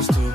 times too.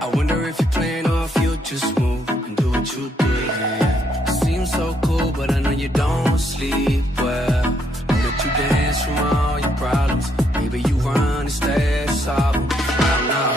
I wonder if you're playing or if you just move and do what you do, yeah. Seems so cool, but I know you don't sleep well. Know that you dance from all your problems. Maybe you run instead of solve them. I don't know.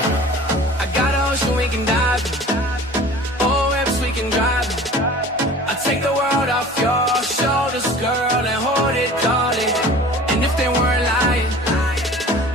I got an ocean we can dive in. Oh, webs we can drive in. I take the world off your shoulders, girl, and hold it, darling. And if they weren't lying,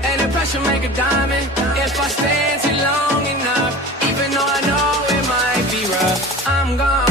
and the pressure make a diamond. If I stand too long enough, even though I know it might be rough, I'm gone.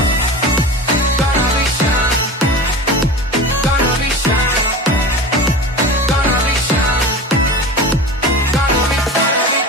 Gonna be shining. Gonna be shining. Gonna be shining. Gonna be shining.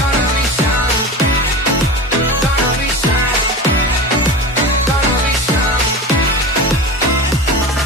Gonna be shining. Gonna be shining. Gonna be shining.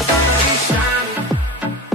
Gonna be shining.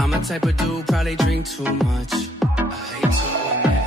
I'm a type of dude, probably drink too much. I hate to admit,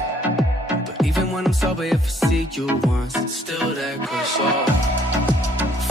but even when I'm sober, if I see you once, it's still that crush. Oh,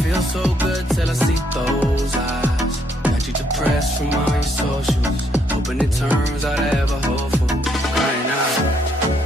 feels so good till I see those eyes. Got you depressed from all your socials, hoping it turns out ever hopeful. Right now,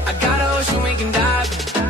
I got an ocean we can dive in.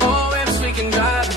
Oh, webs we can drive in.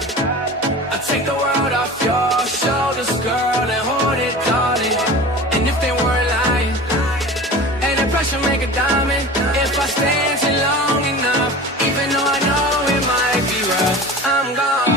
I take the world off your shoulders, girl, and hold it, darling. And if they weren't lying, and the pressure make a diamond. If I stand too long enough, even though I know it might be rough, I'm gone.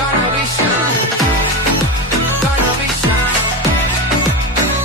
Gonna be shining. Gonna be shining.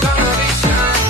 Gonna be shining.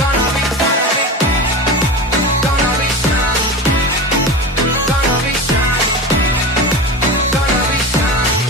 Gonna be shining. Gonna be shining. Gonna be shining. Gonna be shining.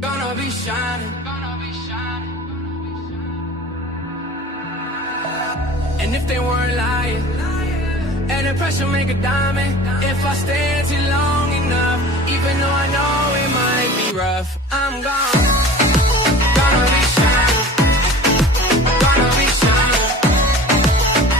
Gonna be shining. Gonna be shining. And if they weren't lying, and the pressure make a diamond. If I stand too long enough, even though I know it might be rough, I'm gone. Gonna be shining. Gonna be shining.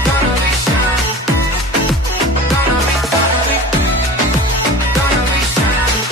Gonna be shining. Gonna be shining. Gonna be shining. Gonna be shining.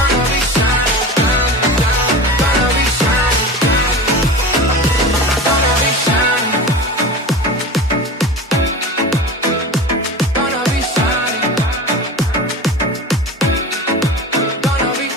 Gonna be shining. Gonna be shining. Gonna be shining. Gonna be shining. Gonna be shining. Gonna be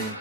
shining.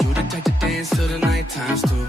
You the type to dance till the night times too.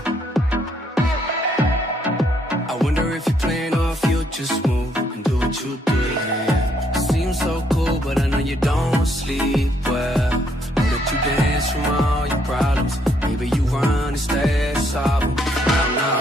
I wonder if you're playing or if you just move and do what you do, yeah. Seems so cool, but I know you don't sleep well. Know that you dance from all your problems. Maybe you run instead of solve them. I don't know.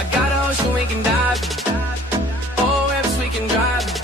I got an ocean we can dive in. Oh, webs we can drive in.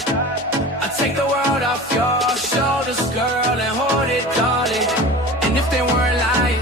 I take the world off your shoulders, girl, and hold it, darling. And if they weren't lying,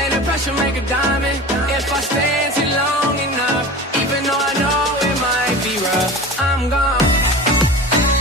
and the pressure make a diamond. If I stand too long enough, even though I know it might be rough, I'm gone.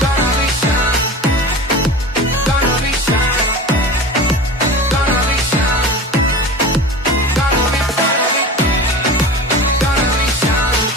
Gonna be shining. Gonna be shining. Gonna be shining. Gonna be shining. Gonna be shining.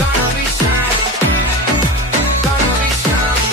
Gonna be shining. Gonna be shining.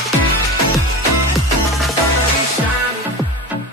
Gonna be shining.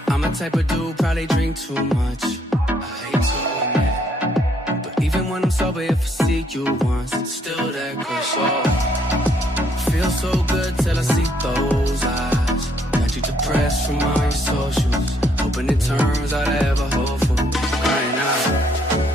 I'm a type of dude, probably drink too much. I hate to admit, but even when I'm sober, if I see you once, it's still that crush. Oh, feels so good till I see those eyes. Got you depressed from all your socials, hoping it turns out ever hopeful. Right now,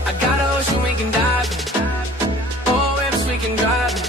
I got an ocean we can dive in. Oh, webs we can drive in.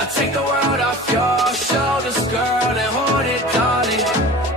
I take the world off your shoulders, girl, and hold it, darling.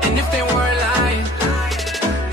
And if they weren't lying,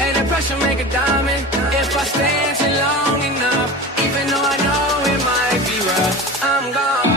and the pressure make a diamond. If I stand too long enough, even though I know it might be rough, I'm gone.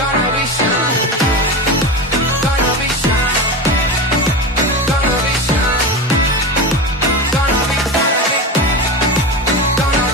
Gonna be shining. Gonna be shining. Gonna be shining. Gonna be shining. Gonna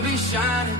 gonna be shining.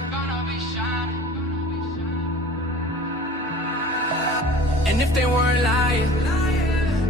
And if they weren't lying,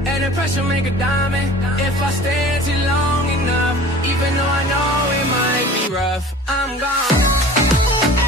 and the pressure make a diamond. If I stand too long enough, even though I know it might be rough, I'm gone.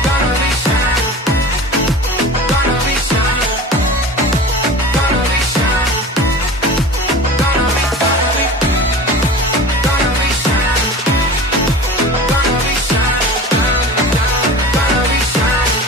Gonna be shining. Gonna be shining. Gonna be shining. Gonna be shining. Gonna be shining. Gonna be shining. Gonna be shining. Gonna be shining.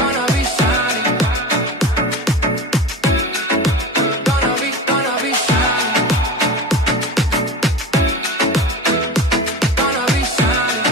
Gonna be shining. Gonna be shining. Gonna be shining.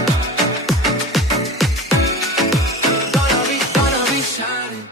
Gonna be shining.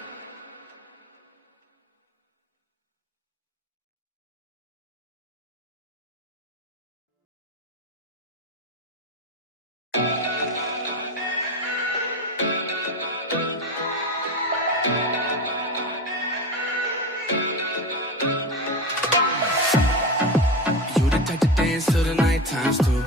You the type to dance till the night times too.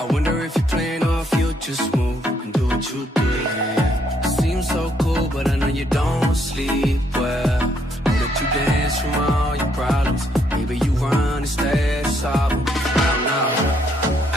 I wonder if you're playing or if you just move and do what you do. Yeah. Seems so cool, but I know you don't sleep well. Know that you dance from all your problems. Maybe you run instead of solve 'em. I don't know.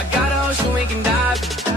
I got an ocean we can dive in.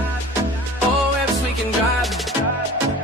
Oh, webs we can drive in.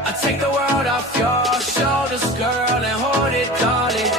I take the world off your shoulders, girl, and hold it, darling.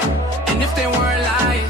And if they weren't lying,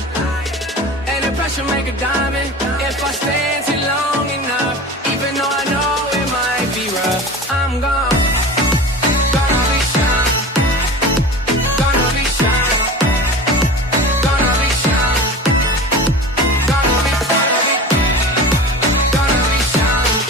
and the pressure make a diamond. If I stand too long enough, even though I know it might be rough, I'm gone. Gonna be shining. Gonna be shining. Gonna be shining. Gonna be shining. Gonna be shining.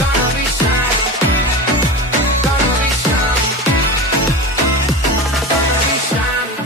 Gonna be shining. Gonna be shining. Gonna be shining.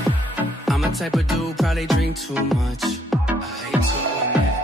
I'm a type of dude, probably drink too much. I hate to admit,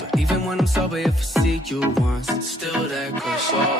but even when I'm sober, if I see you once, it's still that crush. Oh,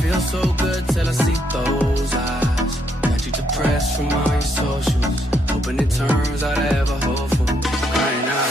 feel so good till I see those eyes. Got you depressed from all your socials, hoping it turns out ever hopeful. Right now,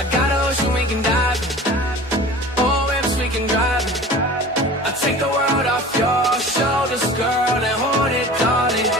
I got an ocean we can dive in. Oh, webs we can drive in. I take the world off your shoulders, girl, and hold it, darling.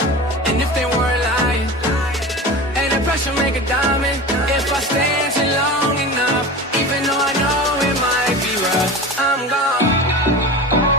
And if they weren't lying, and the pressure make a diamond. If I stand too long enough, even though I know it might be rough, I'm gone.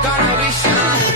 Gonna be shining.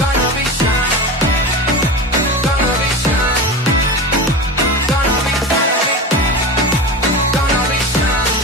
Gonna be shining. Gonna be shining. Gonna be shining. Gonna be shining.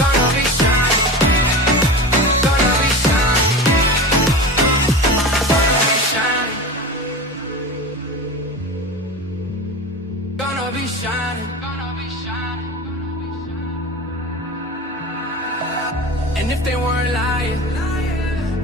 Gonna be shining. Gonna be shining. Gonna be shining. Gonna be shining. And if they weren't lying,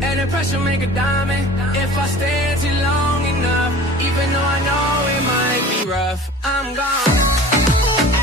and the pressure make a diamond. If I stand too long enough, even though I know it might be rough, I'm gone.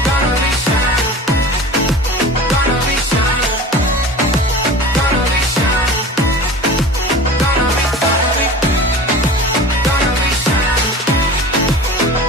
Gonna be shining. Gonna be shining. Gonna be shining. Gonna be shining. Gonna be shining. Gonna be shining.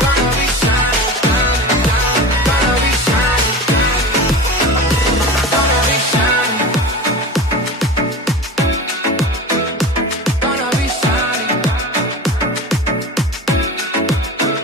Gonna be shining. Gonna be shining. Gonna be shining. Gonna be shining.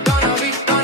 Gonna be shining.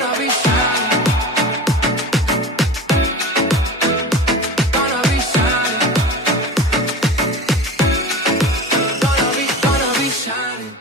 Gonna be shining.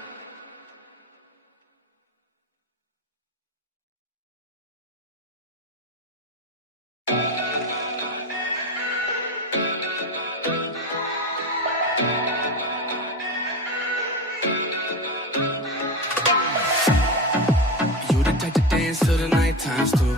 You the type to dance till the night times too.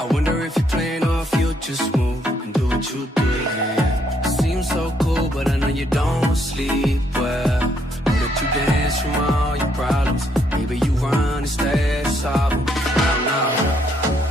I wonder if you're playing or if you just move and do what you do. Yeah. Seems so cool, but I know you don't sleep well. Know that you dance from all your problems. Maybe you run instead of solve 'em. I don't know.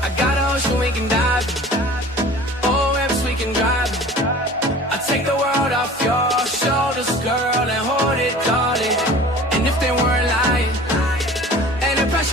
I got an ocean we can dive in. Oh, webs we can drive in. I take the world off your shoulders, girl, and hold it, darling. And if they weren't lying,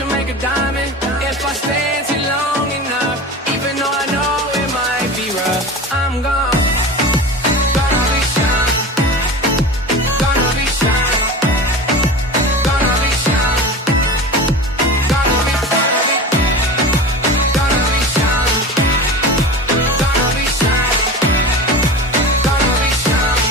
pressure make a diamond if I stand too long enough. Even though I know it might be rough, I'm gone. Gonna be shining. Gonna be shining. Gonna be shining. Gonna be shining. Gonna be shining. Gonna be shining. Gonna be shining.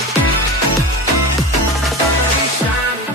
Gonna be shining.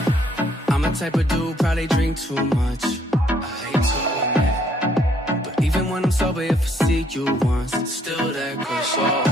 I'm a type of dude, probably drink too much. I hate to admit, but even when I'm sober, if I see you once, it's still that crush. Oh,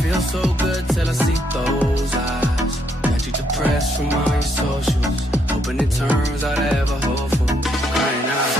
feels so good till I see those eyes. Got you depressed from all your socials, hoping it turns out I ever hopeful. Crying out,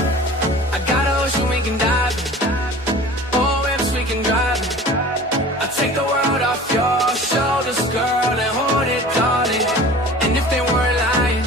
I got a ocean we can dive in, or if we can drive it. I take the world off your shoulders, girl, and hold it, darling. And if they weren't lying,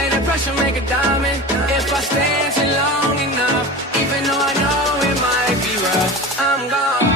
and the pressure make a diamond if I stand too long enough. Even though I know it might be rough, I'm gone.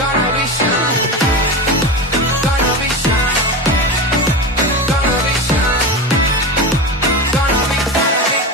Gonna be shining. Gonna be shining. Gonna be shining. Gonna be shining.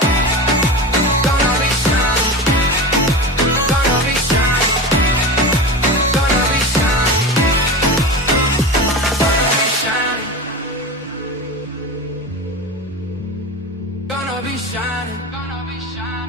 Gonna be shining. Gonna be shining. Gonna be shining. Gonna be shining. Gonna be shining.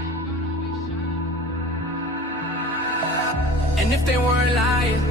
And if they weren't lying,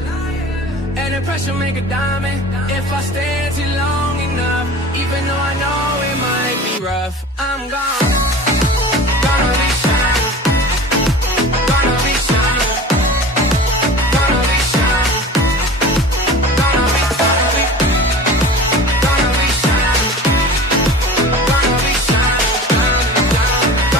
and the pressure make a diamond if I stand too long enough. Even though I know it might be rough, I'm gone.